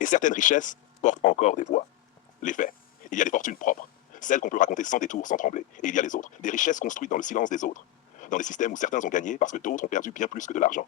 Et certaines richesses portent encore des voix. Les faits. Il y a des fortunes propres, celles qu'on peut raconter sans détour, sans trembler. Et il y a les autres, des richesses construites dans le silence des autres, dans des systèmes où certains ont gagné parce que d'autres ont perdu bien plus que de l'argent.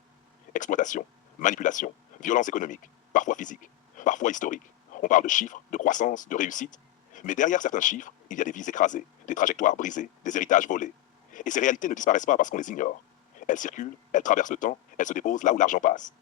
Exploitation, manipulation, violence économique, parfois physique, parfois historique. On parle de chiffres, de croissance, de réussite. Mais derrière certains chiffres, il y a des vies écrasées, des trajectoires brisées, des héritages volés. Et ces réalités ne disparaissent pas parce qu'on les ignore. Elles circulent, elles traversent le temps, elles se déposent là où l'argent passe.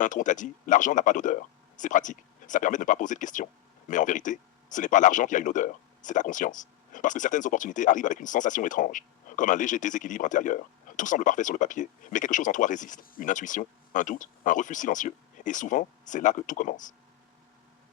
Un tronc t'a dit, l'argent n'a pas d'odeur. C'est pratique, ça permet de ne pas poser de questions. Mais en vérité, ce n'est pas l'argent qui a une odeur, c'est ta conscience. Parce que certaines opportunités arrivent avec une sensation étrange, comme un léger déséquilibre intérieur. Tout semble parfait sur le papier, mais quelque chose en toi résiste. Une intuition, un doute, un refus silencieux. Et souvent, c'est là que tout commence.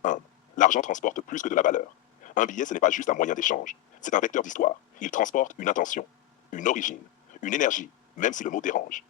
1. L'argent transporte plus que de la valeur. Un billet, ce n'est pas juste un moyen d'échange. C'est un vecteur d'histoire. Il transporte une intention, une origine, une énergie, même si le mot dérange.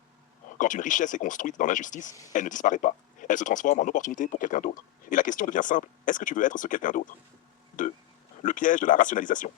Quand une richesse est construite dans l'injustice, elle ne disparaît pas. Elle se transforme en opportunité pour quelqu'un d'autre. Et la question devient simple, est-ce que tu veux être ce quelqu'un d'autre? 2. Le piège de la rationalisation.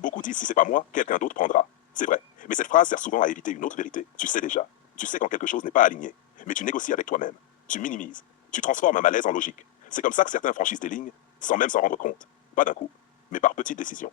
Beaucoup disent si c'est pas moi, quelqu'un d'autre prendra. C'est vrai, mais cette phrase sert souvent à éviter une autre vérité. Tu sais déjà. Tu sais quand quelque chose n'est pas aligné, mais tu négocies avec toi-même. Tu minimises. Tu transformes un malaise en logique. C'est comme ça que certains franchissent des lignes sans même s'en rendre compte. Pas d'un coup, mais par petites décisions.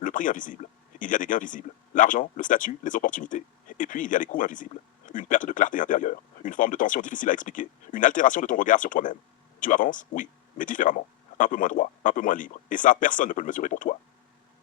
Le prix invisible. Il y a des gains visibles. L'argent, le statut, les opportunités. Et puis il y a les coûts invisibles. Une perte de clarté intérieure. Une forme de tension difficile à expliquer. Une altération de ton regard sur toi-même. Tu avances, oui, mais différemment. Un peu moins droit, un peu moins libre. Et ça, personne ne peut le mesurer pour toi.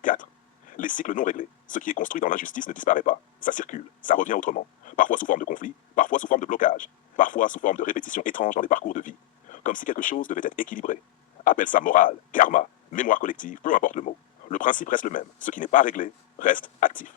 4. Les cycles non réglés. Ce qui est construit dans l'injustice ne disparaît pas. Ça circule, ça revient autrement. Parfois sous forme de conflit, parfois sous forme de blocage. Parfois sous forme de répétition étrange dans les parcours de vie. Comme si quelque chose devait être équilibré. Appelle ça morale, karma, mémoire collective, peu importe le mot. Le principe reste le même. Ce qui n'est pas réglé reste actif.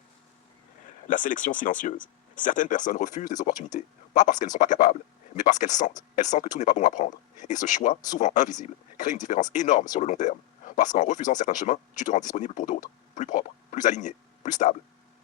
La sélection silencieuse. Certaines personnes refusent des opportunités, pas parce qu'elles ne sont pas capables, mais parce qu'elles sentent. Elles sentent que tout n'est pas bon à prendre. Et ce choix, souvent invisible, crée une différence énorme sur le long terme. Parce qu'en refusant certains chemins, tu te rends disponible pour d'autres, plus propres, plus alignés, plus stables.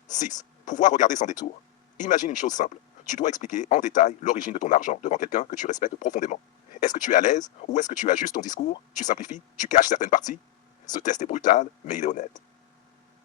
6. Pouvoir regarder sans détour. Imagine une chose simple. Tu dois expliquer en détail l'origine de ton argent devant quelqu'un que tu respectes profondément. Est-ce que tu es à l'aise ou est-ce que tu ajustes ton discours, tu simplifies, tu caches certaines parties? Ce test est brutal, mais il est honnête.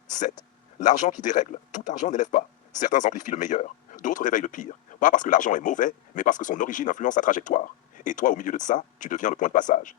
7. L'argent qui dérègle. Tout argent n'élève pas. Certains amplifient le meilleur, d'autres réveillent le pire. Pas parce que l'argent est mauvais, mais parce que son origine influence sa trajectoire. Et toi, au milieu de ça, tu deviens le point de passage.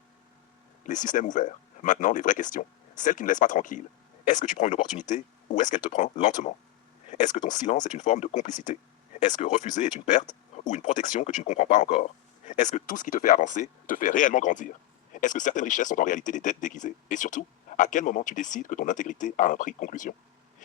Les systèmes ouverts. Maintenant, les vraies questions. Celles qui ne laissent pas tranquille. Est-ce que tu prends une opportunité ou est-ce qu'elle te prend lentement? Est-ce que ton silence est une forme de complicité? Est-ce que refuser est une perte ou une protection que tu ne comprends pas encore? Est-ce que tout ce qui te fait avancer te fait réellement grandir? Est-ce que certaines richesses sont en réalité des dettes déguisées? Et surtout, à quel moment tu décides que ton intégrité a un prix? Conclusion.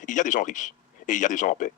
Il y a des gens riches et il y a des gens en paix.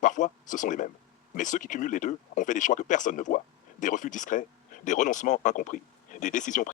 Parfois, ce sont les mêmes. Mais ceux qui cumulent les deux ont fait des choix que personne ne voit. Des refus discrets, des renoncements incompris, des décisions